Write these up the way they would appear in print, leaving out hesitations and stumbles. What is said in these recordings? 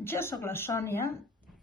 Jo sóc la Sònia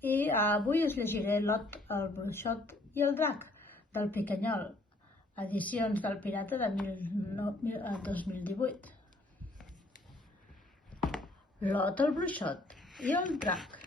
i avui us llegiré Lot, el bruixot i el drac del Picanyol, edicions del Pirata de 2018. Lot, el bruixot i el drac.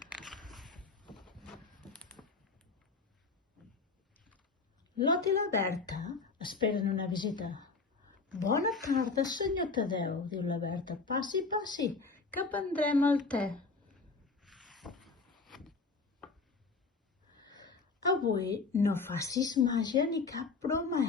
Lot i la Berta esperen una visita. Bona tarda, senyor Tadeu, diu la Berta. Passi, passi, que prendrem el te. Avui no facis màgia ni cap broma,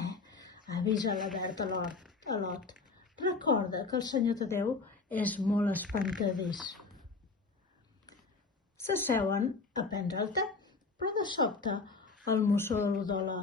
avisa la Berta a Lot. Recorda que el senyor Tadeu és molt espantadís. S'asseuen a prendre el te, però de sobte el mussol udola.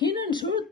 Quin ensurt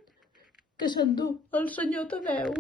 que s'endú el senyor Tadeu.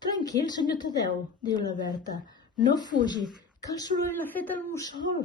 Tranquil, senyor Tadeu, diu la Berta. No fugi, que el soroll l'ha fet el mussol.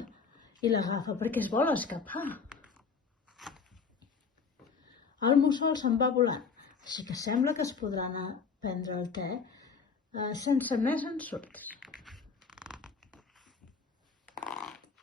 I l'agafa perquè es vol escapar. El mussol se'n va volant, així que sembla que es podrà anar a prendre el te sense més ensurts.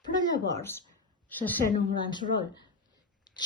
Però llavors se sent un gran soroll.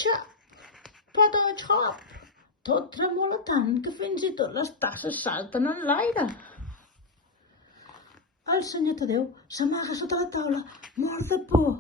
Xap! Patachop! Tot tremola tant que fins i tot les tasses salten en l'aire. El senyor Tadeu s'amaga sota la taula, mort de por.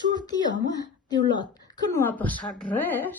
Surti, home, diu Lot, que no ha passat res.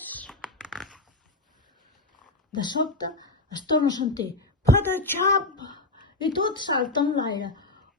De sobte es torna a sentir patachop! I tot salta en l'aire.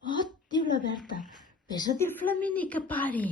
Oh, diu la Berta, vés a dir al Flamini que pari.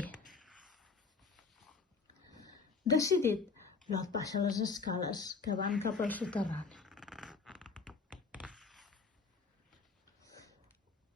Decidit, Lot baixa les escales que van cap al soterrani.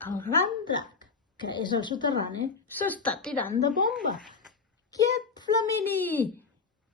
El gran drac, que és al soterrani, s'està tirant de bomba. Quiet, Flamini!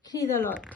Crida Lot.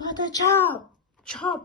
Patachop! Xop!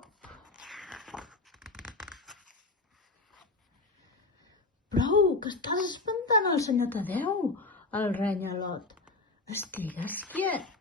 Prou, que estàs espantant el senyor Tadeu, el renya Lot. Estigues quiet.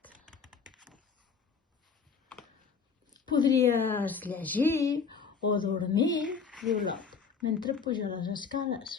Podries llegir o dormir, diu Lot, mentre puja les escales.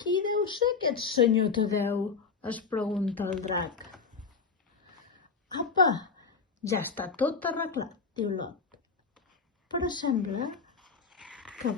Qui deu ser aquest senyor Tadeu? Es pregunta el drac. Apa, ja està tot arreglat, diu Lot. Però sembla que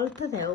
el Tadeu,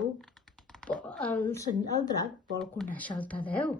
el drac vol conèixer el Tadeu.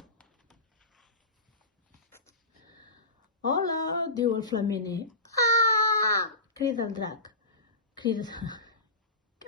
Hola, diu el Flamini. Ah! Crida el drac.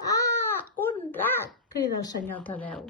Ah! Un drac! Crida el senyor Tadeu.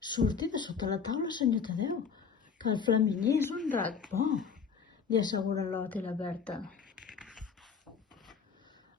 Surti de sota la taula, senyor Tadeu, que el Flamini és un drac bo, li assegura Lot i la Berta.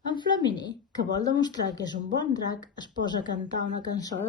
En Flamini, que vol demostrar que és un bon drac, es posa a cantar una cançó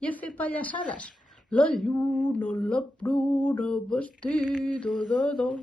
i a fer pallassades. La lluna, la pruna, vestida de d'or.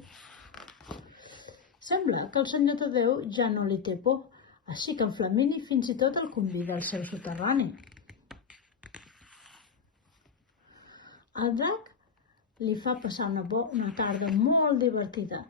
Sembla que el senyor Tadeu ja no li té por, així que en Flamini fins i tot el convida al seu soterrani. El drac li fa passar una tarda molt divertida.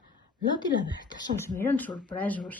Lot i la Berta se'ls miren sorpresos.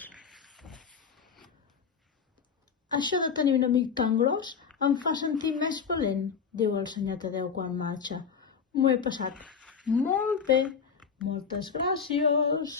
Això de tenir un amic tan gros em fa sentir més valent, diu el senyor Tadeu quan marxa. M'ho he passat molt bé, moltes gràcies.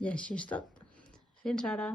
I així és tot. Fins ara.